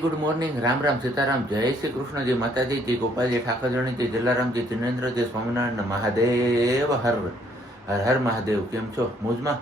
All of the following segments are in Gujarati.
ગુડ મોર્નિંગ, રામ રામ, સીતારામ, જય શ્રી કૃષ્ણ, જય માતાજી, જય ગોપાલજી, ઠાકરજણી, જય જલારામ, જય જિનેન્દ્ર, જય સ્વામિનારાયણ, મહાદેવ હર હર હર મહાદેવ. કેમ છો? મોજમાં?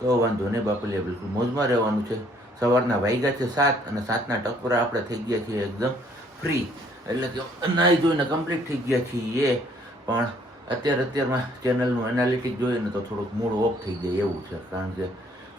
તો વાંધો નહીં બાપલિયા, બિલકુલ મોજમાં રહેવાનું છે. સવારના વાગ્યા છે 7 અને 7ના ટકોરા આપણે થઈ ગયા છીએ એકદમ ફ્રી, એટલે કે નાહી જોઈને કમ્પ્લીટ થઈ ગયા છીએ. પણ અત્યારમાં ચેનલનું એનાલિટિક જોઈએ ને તો થોડુંક મૂડ ઓફ થઈ જાય એવું છે. કારણ કે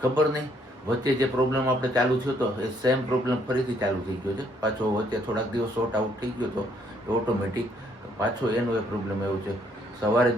ખબર નહીં, વચ્ચે જે પ્રોબ્લેમ આપણે ચાલુ થયો હતો એ સેમ પ્રોબ્લેમ ફરીથી ચાલુ થઈ ગયો છે. પાછો વચ્ચે થોડાક દિવસ શોર્ટ આઉટ થઈ ગયો હતો એ ઓટોમેટિક પાછો એનો એ પ્રોબ્લેમ એવું છે. સવારે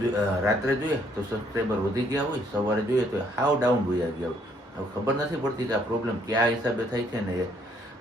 રાત્રે જોઈએ તો સબસ્ક્રાઈબર વધી ગયા હોય, સવારે જોઈએ તો હાવ ડાઉન વયા ગયા હોય. હવે ખબર નથી પડતી કે આ પ્રોબ્લેમ કયા હિસાબે થાય છે ને એ.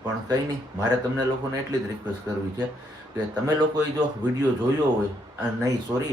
પણ કંઈ નહીં, મારે તમને લોકોને એટલી જ રિક્વેસ્ટ કરવી છે કે તમે લોકોએ જો વિડીયો જોયો હોય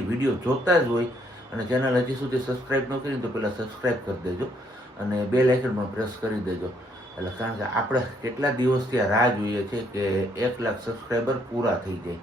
વિડીયો જોતા જ હોય અને ચેનલ હજી સુધી સબસ્ક્રાઈબ ન કરી તો પહેલાં સબસ્ક્રાઈબ કરી દેજો અને બેલ આઇકન પણ પ્રેસ કરી દેજો. એટલે કારણ કે આપણે કેટલા દિવસથી આ રાહ જોઈએ છે કે 1 લાખ સબસ્ક્રાઈબર પૂરા થઈ જાય.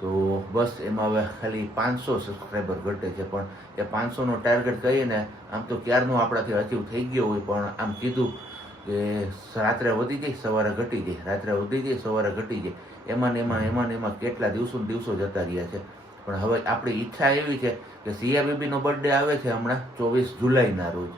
તો બસ એમાં હવે ખાલી 500 સબસ્ક્રાઈબર ઘટે છે. પણ એ 500નો ટાર્ગેટ કહીએ ને આમ તો ક્યારનું આપણાથી અચીવ થઈ ગયો હોય, પણ આમ કીધું કે રાત્રે વધી જાય સવારે ઘટી જાય, રાત્રે વધી જાય સવારે ઘટી જાય, એમાં કેટલા દિવસો જતા રહ્યા છે. પણ હવે આપણી ઈચ્છા એવી છે કે સિયા બેબીનો બર્થડે આવે છે હમણાં 24 જુલાઈના રોજ.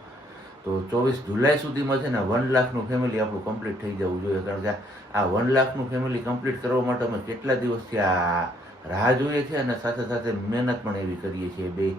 તો 24 જુલાઈ સુધીમાં છે ને 1 લાખનું ફેમિલી આપણું કમ્પ્લીટ થઈ જવું જોઈએ. કારણ કે આ 1 લાખનું ફેમિલી કમ્પ્લીટ કરવા માટે અમે કેટલા દિવસથી આ રાહ જોઈએ છે અને સાથે સાથે મહેનત પણ એવી કરીએ છીએ બે.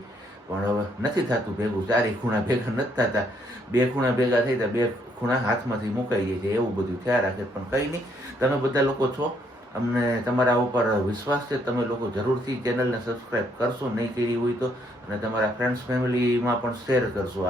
પણ હવે નથી થતું ભેગું, 4 ખૂણા ભેગા નથી થતા. 2 ખૂણા ભેગા થઈ તો 2 ખૂણા હાથમાંથી મુકાઈ જાય છે, એવું બધું થયા રાખે. પણ કંઈ નહીં, તમે બધા લોકો છો, અમને તમારા ઉપર વિશ્વાસ છે. તમે લોકો જરૂરથી ચેનલને સબસ્ક્રાઈબ કરશો, નહીં કરી હોય તો, અને તમારા ફ્રેન્ડ્સ ફેમિલીમાં પણ શેર કરશો.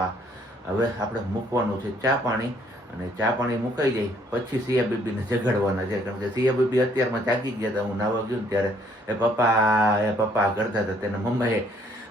હવે આપણે મૂકવાનું છે ચા પાણી, અને ચા પાણી મુકાઈ જાય પછી સિયા બેબીને જગાડવાના છે. કારણ કે સિયા બેબી અત્યારમાં જાગી ગયા હતા. હું નાવા ગયો ને ત્યારે એ પપ્પા કરતા હતા. તેના મમ્માએ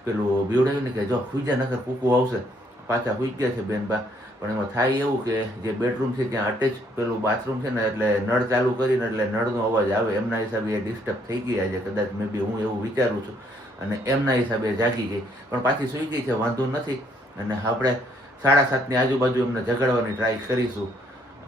પેલું બીવડાવ્યું ને કે જો હુઈજા નકર કૂકુ આવશે. પાછા હુઈ ગયા છે બેનબા. પણ એમાં થાય એવું કે જે બેડરૂમ છે ત્યાં અટેચ પેલું બાથરૂમ છે ને, એટલે નળ ચાલુ કરીને એટલે નળનો અવાજ આવે. એમના હિસાબે એ ડિસ્ટર્બ થઈ ગયા છે કદાચ, મે બી, હું એવું વિચારું છું. અને એમના હિસાબે જાગી ગઈ, પણ પાછી સૂઈ ગઈ છે, વાંધો નથી. અને આપણે 7:30ની આજુબાજુ એમને જગાડવાની ટ્રાય કરીશું,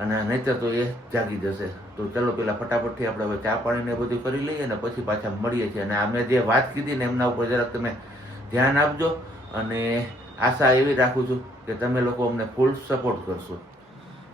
અને નહીંતર તો એ જાગી જશે. તો ચલો પેલા ફટાફટથી આપણે હવે ચા પાણીને બધું કરી લઈએ અને પછી પાછા મળીએ છીએ. અને અમે જે વાત કીધી ને એમના ઉપર જરાક તમે ધ્યાન આપજો, અને આશા એવી રાખું છું કે તમે લોકો અમને ફૂલ સપોર્ટ કરશો.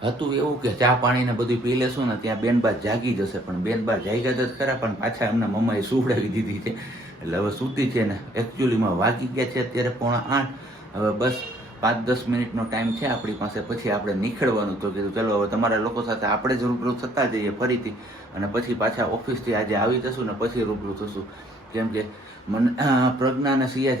હતું એવું કે ચા પાણીને બધું પી લેશું ને ત્યાં બેનબા જાગી જશે, પણ બેનબા જાગ્યા જ ખરા, પણ પાછા એમના મમ્માએ સુવડાવી દીધી છે. એટલે હવે સૂતી છે ને. એકચ્યુઅલીમાં વાગી ગયા છે અત્યારે 7:45. હવે બસ 5-10 મિનિટનો ટાઈમ છે આપણી પાસે, પછી આપણે નીકળવાનું. તો કીધું ચલો હવે તમારા લોકો સાથે આપણે જ રૂબરૂ થતા જઈએ ફરીથી, અને પછી પાછા ઓફિસથી આજે આવી જશું ને પછી રૂબરૂ થશું. કેમ કે મને પ્રજ્ઞા અને સિયા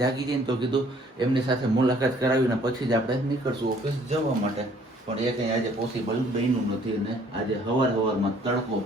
જાગી જઈને તો કીધું એમની સાથે મુલાકાત કરાવીને પછી જ આપણે નીકળશું ઓફિસ જવા માટે. પણ એ કંઈ આજે પોસિબલ બન્યું નથી. અને આજે સવારમાં તડકો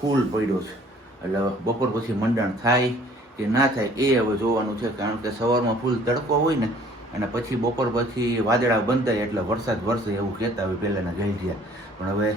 ફૂલ પડ્યો છે. એટલે બપોર પછી મંડાણ થાય કે ના થાય એ હવે જોવાનું છે. કારણ કે સવારમાં ફૂલ તડકો હોય ને અને પછી બપોર પછી વાદળા બંધાય એટલે વરસાદ વરસે એવું કહેતા હોય પહેલાંના ગઈઢિયા. પણ હવે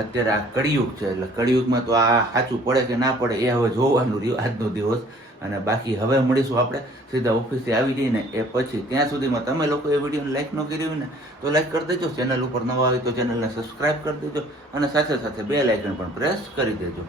અત્યારે આ કળિયુગ છે, એટલે કળિયુગમાં તો આ સાચું પડે કે ના પડે એ હવે જોવાનું રહ્યું આજનો દિવસ. અને બાકી હવે મળીશું આપણે સીધા ઓફિસથી આવી જઈને એ પછી. ત્યાં સુધીમાં તમે લોકો એ વિડીયોને લાઈક ન કરી હોય ને તો લાઈક કરી દેજો, ચેનલ ઉપર નવા હોય તો ચેનલને સબસ્ક્રાઈબ કરી દેજો, અને સાથે સાથે બેલ આઇકન પણ પ્રેસ કરી દેજો.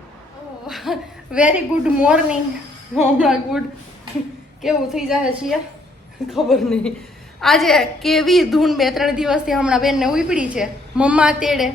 Very good morning. હમણાં ગુડ કેવું થઈ જાય છે ખબર નહીં. આજે કેવી ધૂન 2-3 દિવસથી હમણાં બેનને ઉપડી છે. મમ્મા તેડે.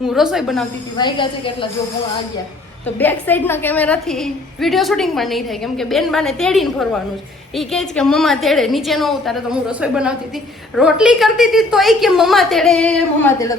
હું રસોઈ બનાવતી હતી, વાગ્યા છે કેટલા જો આવ્યા. તો બેક સાઈડના કેમેરાથી વિડીયો શૂટિંગ પણ નહીં થાય, કેમ કે બેન બાને તેડીને ફરવાનું છે. એ કહે છે કે મમ્મા તેડે, નીચે ન ઉતારે. તો હું રસોઈ બનાવતી હતી, રોટલી કરતી હતી, તો એ કે મમ્મા તેડે.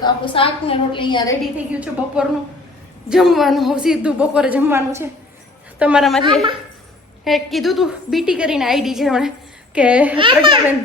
તો આપણું શાક ને રોટલી અહીંયા રેડી થઈ ગયું છે. બપોરનું જમવાનું સીધું બપોરે જમવાનું છે. તમારામાંથી કીધું તું બીટી કરીને આઈડી છે હમણાં કે પ્રજ્ઞાબેન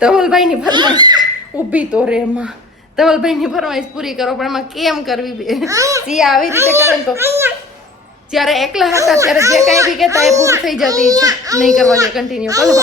ધવલભાઈની ફરમાઈશ ઊભી તો રે એમાં, ધવલભાઈની ફરમાઈશ પૂરી કરો. પણ એમાં કેમ કરવી? સિયા આવી રીતે કરે ને તો જ્યારે એકલા હતા ત્યારે જે કાંઈ બી કહેતા એ પૂરું થઈ જતી છે. નહીં કરવા જોઈએ કન્ટિન્યુ. ચલો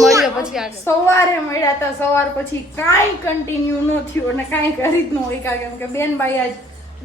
મળીએ પછી આગળ. સવારે મળ્યા હતા, સવાર પછી કાંઈ કન્ટિન્યુ ન થયું અને કાંઈ કરી જ ન હોય. કેમ કે બેન ભાઈ આજ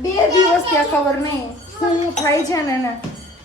2 દિવસ ત્યાં ખબર નહીં શું થાય છે ને,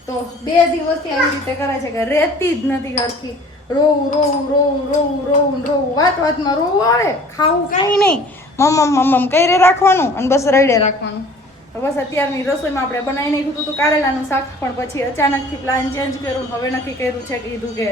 તો 2 દિવસથી આવી રીતે કરે છે કે રહેતી જ નથી ઘરથી. રોવું. વાતમાં રોવું આવે, ખાવું કાંઈ નહીં, મમ્મ કઈ રે રાખવાનું અને બસ રડે રાખવાનું. તો બસ અત્યારની રસોઈમાં આપણે બનાવી નાખ્યું હતું કારેલાનું શાક, પણ પછી અચાનકથી પ્લાન ચેન્જ કર્યું. હવે નક્કી કર્યું છે, કીધું કે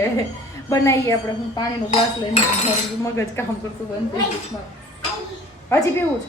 બનાવીએ આપણે. હું પાણીનો ગ્લાસ લઈને મારું મગજ કામ કરતું બંધ થઈ ગયું. હજી પીવું છે,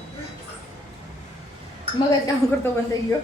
મગજ કામ કરતો બંધ થઈ ગયો.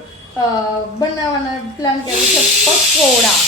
બનાવવાના પ્લાન કર્યું છે પકોડા.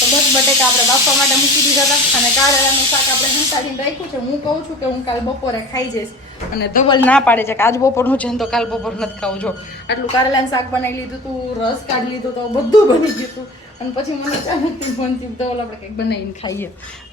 તો બસ બટેકા આપણે બાફવા માટે મૂકી દીધા હતા અને કારેલાનું શાક આપણે સંતાડીને રાખ્યું છે. હું કહું છું કે હું કાલ બપોરે ખાઈ જઈશ અને ધવલ ના પાડે છે કે આજ બપોરનું છે ને તો કાલ બપોર નથી ખાવું. જો આટલું કારેલાનું શાક બનાવી લીધું હતું, રસ કાઢી લીધું તો બધું બની ગયું હતું અને પછી મને અચાનકથી મન થયું ધવલ આપણે કંઈક બનાવીને ખાઈએ.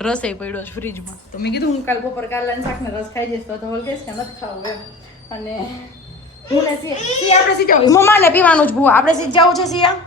રસે પડ્યો છે ફ્રીજમાં, તો મેં કીધું હું કાલ બપોર કારેલાનું શાક ને રસ ખાઈ જઈશ. તો ધવલ કહીશ કે નથી ખાવું એમ. અને હું ને સિયા આપણે સીધા મમ્માને પીવાનું જ ભૂ આપણે સીધ જવું છે સિયા.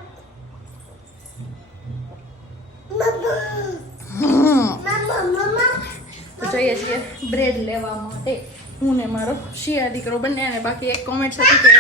જઈએ છીએ બ્રેડ લેવા માટે હું ને મારો શિયા દીકરો બંને. અને બાકી એક કોમેન્ટ હતી કે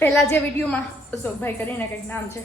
પહેલા જે વિડીયોમાં અશોકભાઈ કરીને કંઈક નામ છે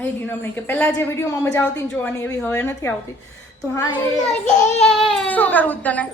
આઈડી નામ નહીં, કે પહેલા જે વિડીયોમાં મજા આવતી ને જોવાની એવી હવે નથી આવતી. તો હા એ શું કરવું તને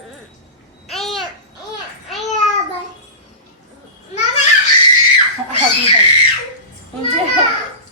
હું જે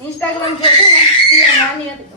ઇન્સ્ટાગ્રામ જોતી ને સિયા નાની હતી,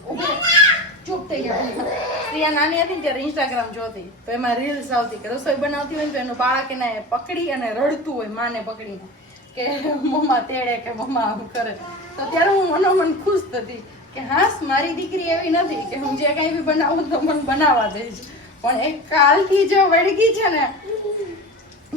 ચૂપ થઈ ગયા. સિયા નાની હતી ને ત્યારે ઇન્સ્ટાગ્રામ જોતી, તો એમાં રીલ્સ આવતી કે રસોઈ બનાવતી હોય ને તો એનું બાળક એને પકડી અને રડતું હોય માને પકડીને કે મમ્મા તેડે કે મમ્મા આમ કરે. તો ત્યારે હું મનોમન ખુશ થતી કે હાસ મારી દીકરી એવી નથી કે હું જે કંઈ બી બનાવું તો મને બનાવવા દે છે. પણ એક કાલથી જો વળગી છે ને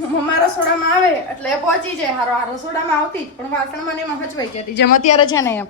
મમ્મા રસોડામાં આવે એટલે એ પહોંચી જાય. હારો આ રસોડામાં આવતી જ પણ વાસણમાં ને એમાં હચવાઈ જતી. જેમ અત્યારે છે ને એમ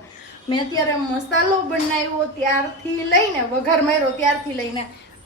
મેં અત્યારે મસાલો બનાવ્યો ત્યારથી લઈને વઘાર માર્યો ત્યારથી લઈને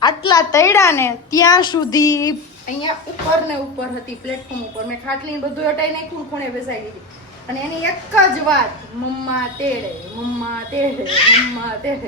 આટલા તૈડા ને ત્યાં સુધી અહીંયા ઉપર ને ઉપર હતી પ્લેટફોર્મ ઉપર. મેં ખાટલી બધું હટાઈ નાખ્યું, ખૂણે બેસાઈ દીધી અને એની એક જ વાત મમ્મા તેડે મમ્મા તેડે મમ્મા તેડે,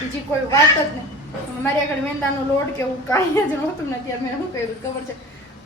બીજી કોઈ વાત જ નહીં. મારી આગળ મેંદાનો લોટ કે એવું કાંઈ જ નહોતું ને ત્યારે મેં શું કર્યું ખબર છે,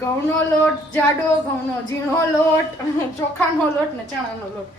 ઘઉંનો લોટ જાડો, ઘઉંનો ઝીણો લોટ, ચોખાનો લોટ ને ચણાનો લોટ,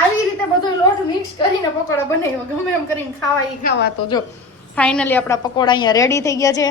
આવી રીતે બધો લોટ મિક્સ કરીને પકોડા બનાવ્યો. ગમે એમ કરીને ખાવા એ ખાવા. તો જો ફાઇનલી આપણા પકોડા અહીંયા રેડી થઈ ગયા છે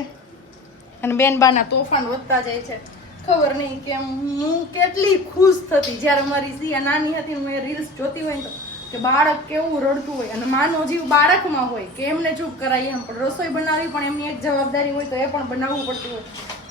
અને બેનબાના તોફાન વધતા જાય છે. ખબર નહીં કેમ હું કેટલી ખુશ થતી જ્યારે મારી સિયા નાની હતી. મેં રીલ્સ જોતી હોય ને તો કે બાળક કેવું રડતું હોય અને માનો જીવ બાળકમાં હોય કે એમને ચૂપ કરાય એમ, પણ રસોઈ બનાવવી પણ એમની એક જવાબદારી હોય તો એ પણ બનાવવું પડતું હોય.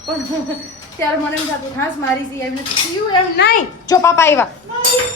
પણ ત્યારે મને એમ થતું હાસ મારી સિયા એમને સિયું એમ નહીં. જો પાપા આવ્યા,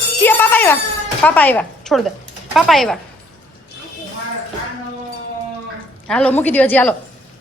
સિયા પાપા આવ્યા, પાપા આવ્યા, છોડ દે, પાપા આવ્યા. હાલો મૂકી દો હજી, હાલો.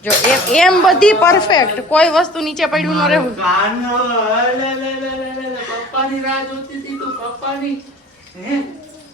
જો એમ બધી પરફેક્ટ, કોઈ વસ્તુ નીચે પડ્યું ન રહેવું. પપ્પાની રાહ જોતી હતી તું,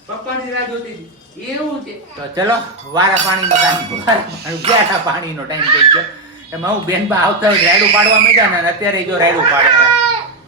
પપ્પાની રાહ જોતી હતી એવું છે. તો ચલો વારા પાણીનો ટાઈમ, પાણીનો ટાઈમ થઈ ગયો. એમાં હું બેનબા આવતા હોય રાયડું પાડવા માંડ્યા ને અત્યારે જો રાયડું પાડે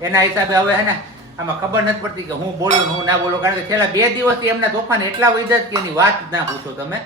એના હિસાબે હવે હે ને આમાં ખબર નથી પડતી કે હું બોલું હું ના બોલું. કારણ કે છેલ્લા 2 દિવસથી એમના તોફાન એટલા વધ્યા કે એની વાત ના પૂછો તમે.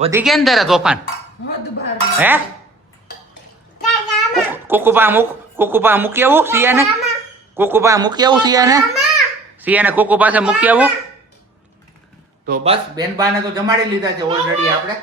વધી ગયા ને તારા તોફાન હે? કોકુપા મૂકી આવું સિયાને, કોકુપા મૂકી આવું સિયાને કોકુ પાસે મૂકી આવું. તો બસ બેનબાને તો જમાડી લીધા છે ઓલરેડી આપણે,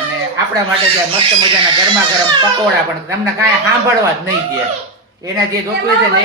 અને આપણા માટે જે મસ્ત મજાના ગરમા ગરમ પકોડા પણ તમને કાંઈ સાંભળવા જ નહીં દે. એના જે જોતું છે ને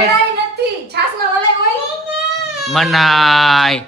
મનાય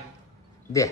દે,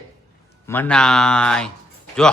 મનાય જો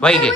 ભાઈ ગઈ.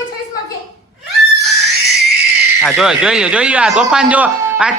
હા જોઈ લો આ તોફાન જો. આજ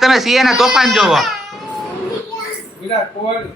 તમે સિયાના તોફાન જોવો. વિરાટ કોહલી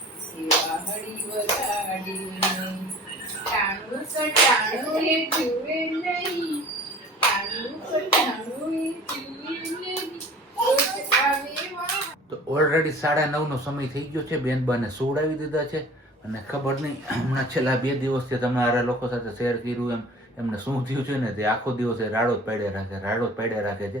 તો ઓલરેડી 9:30નો સમય થઈ ગયો છે. બેનબાને સુવડાવી દીધા છે અને ખબર નહીં હમણાં છેલ્લા 2 દિવસથી તમારા લોકો સાથે શેર કર્યું એમને શું થયું છે ને તે આખો દિવસ રાડો જ પાડ્યા રાખે છે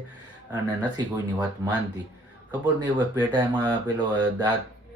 અને નથી કોઈની વાત માનતી. ખબર નહીં હવે પેટામાં પેલો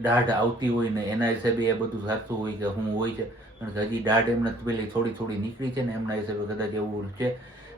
દાઢ આવતી હોય ને એના હિસાબે એ બધું સાચું હોય કે શું હોય છે. કારણ કે હજી દાઢ એમને પેલી થોડી નીકળી છે ને એમના હિસાબે કદાચ એવું છે.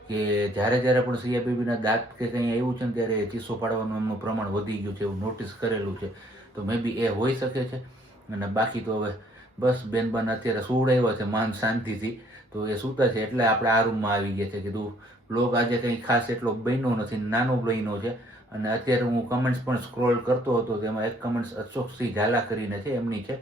કે જ્યારે જ્યારે પણ સિયા બેબીના દાંત કે કંઈ આવ્યું છે ને ત્યારે ચીસો પાડવાનું એમનું પ્રમાણ વધી ગયું છે એવું નોટિસ કરેલું છે. તો મે બી એ હોઈ શકે છે. અને બાકી તો હવે બસ બેનબાન અત્યારે સુવડાવ્યા છે માન શાંતિથી, તો એ સૂતા છે એટલે આપણે આ રૂમમાં આવી ગયા છે. કીધું બ્લોગ આજે કંઈ ખાસ એટલો બન્યો નથી, નાનો બન્યો છે. અને અત્યારે હું કમેન્ટ્સ પણ સ્ક્રોલ કરતો હતો, તેમાં એક કમેન્ટ્સ અશોકસિંહ ઝાલા કરીને છે, એમની છે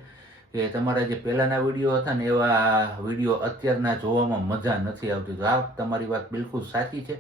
કે તમારા જે પહેલાંના વિડીયો હતા ને એવા વિડીયો અત્યારના જોવામાં મજા નથી આવતી. તો આ તમારી વાત બિલકુલ સાચી છે,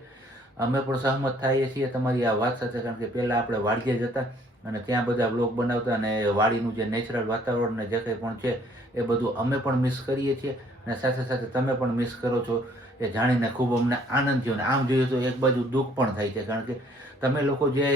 અમે પણ સહમત થઈએ છીએ તમારી આ વાત સાથે. કારણ કે પહેલાં આપણે વાડીએ જતા અને ત્યાં બધા વ્લોગ બનાવતા અને વાડીનું જે નેચરલ વાતાવરણ ને જે કંઈ પણ છે એ બધું અમે પણ મિસ કરીએ છીએ અને સાથે સાથે તમે પણ મિસ કરો છો. એ જાણીને ખૂબ અમને આનંદ થયો. અને આમ જોઈએ તો એક બાજુ દુઃખ પણ થાય છે, કારણ કે તમે લોકો જે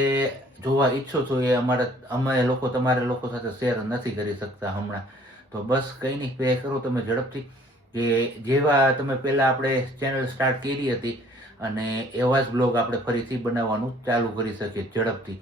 જોવા ઈચ્છો છો એ અમે લોકો તમારા લોકો સાથે શેર નથી કરી શકતા હમણાં. તો બસ કંઈ નહીં, પે કરો તમે ઝડપથી, કે જેવા તમે પહેલાં આપણે ચેનલ સ્ટાર્ટ કરી હતી અને એવા જ બ્લોગ આપણે ફરીથી બનાવવાનું ચાલુ કરી શકીએ ઝડપથી.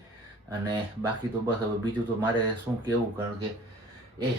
અને બાકી તો બસ હવે બીજું તો મારે શું કહેવું, કારણ કે એ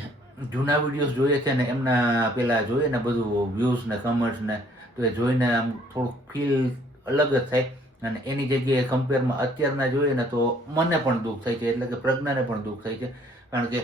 જૂના વિડીયોઝ જોઈએ છે ને એમના પહેલાં જોઈએ ને બધું વ્યૂઝ ને કમેન્ટ્સ ને, તો એ જોઈને આમ થોડુંક ફીલ અલગ જ થાય. અને એની જગ્યાએ કમ્પેરમાં અત્યારના જોઈએ ને તો મને પણ દુઃખ થાય છે, એટલે કે પ્રજ્ઞાને પણ દુઃખ થાય છે. કારણ કે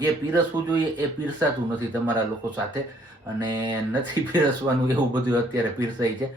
જે પીરસવું જોઈએ એ પીરસાતું નથી તમારા લોકો સાથે, અને નથી પીરસવાનું એવું બધું અત્યારે પીરસાય છે.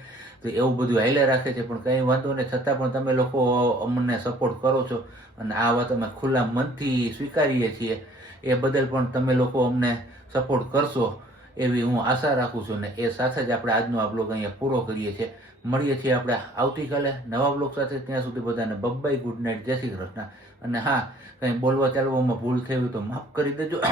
તો એવું બધું હાલ્યા રાખે છે, પણ કંઈ વાંધો નહીં, છતાં પણ તમે લોકો અમને સપોર્ટ કરો છો અને આ વાત અમે ખુલ્લા મનથી સ્વીકારીએ છીએ. એ બદલ પણ તમે લોકો અમને સપોર્ટ કરશો એવી હું આશા રાખું છું. ને એ સાથે જ આપણે આજનો આ બ્લોગ અહીંયા પૂરો કરીએ છીએ. મળીએ છીએ આપણે આવતીકાલે નવા બ્લોગ સાથે. ત્યાં સુધી બધાને બબ્બાઈ, ગુડ નાઇટ, જય શ્રી કૃષ્ણ. અને હા, કંઈ બોલવા ચાલવામાં ભૂલ થઈ હોય તો માફ કરી દેજો,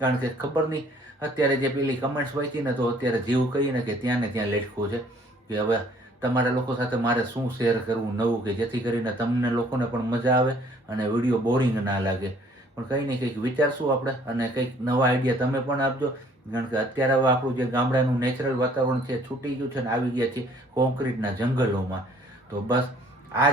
કારણ કે ખબર નહીં અત્યારે જે પેલી કમેન્ટ્સ વાંચી ને તો અત્યારે જીવ કહીને કે ત્યાં ને ત્યાં લટકું છે કે હવે તમારા લોકો સાથે મારે શું શેર કરવું નવું, કે જેથી કરીને તમને લોકોને પણ મજા આવે અને વિડીયો બોરિંગ ના લાગે. પણ કંઈ નહીં, કંઈક વિચારશું આપણે અને કંઈક નવા આઈડિયા તમે પણ આપજો. કારણ કે અત્યારે હવે આપણું જે ગામડાનું નેચરલ વાતાવરણ છે છૂટી ગયું છે ને આવી ગયા છે કોન્ક્રીટના જંગલોમાં. તો બસ આ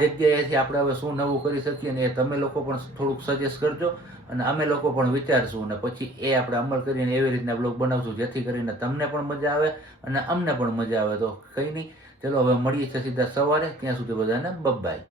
જગ્યાએથી આપણે હવે શું નવું કરી શકીએ ને એ તમે લોકો પણ થોડુંક સજેસ્ટ કરજો અને અમે લોકો પણ વિચારશું અને પછી એ આપણે અમલ કરીને એવી રીતના બ્લોગ બનાવશું જેથી કરીને તમને પણ મજા આવે અને અમને પણ મજા આવે. તો કંઈ નહીં, ચલો હવે મળીએ છીએ સીધા સવારે. ત્યાં સુધી બધાને બાય.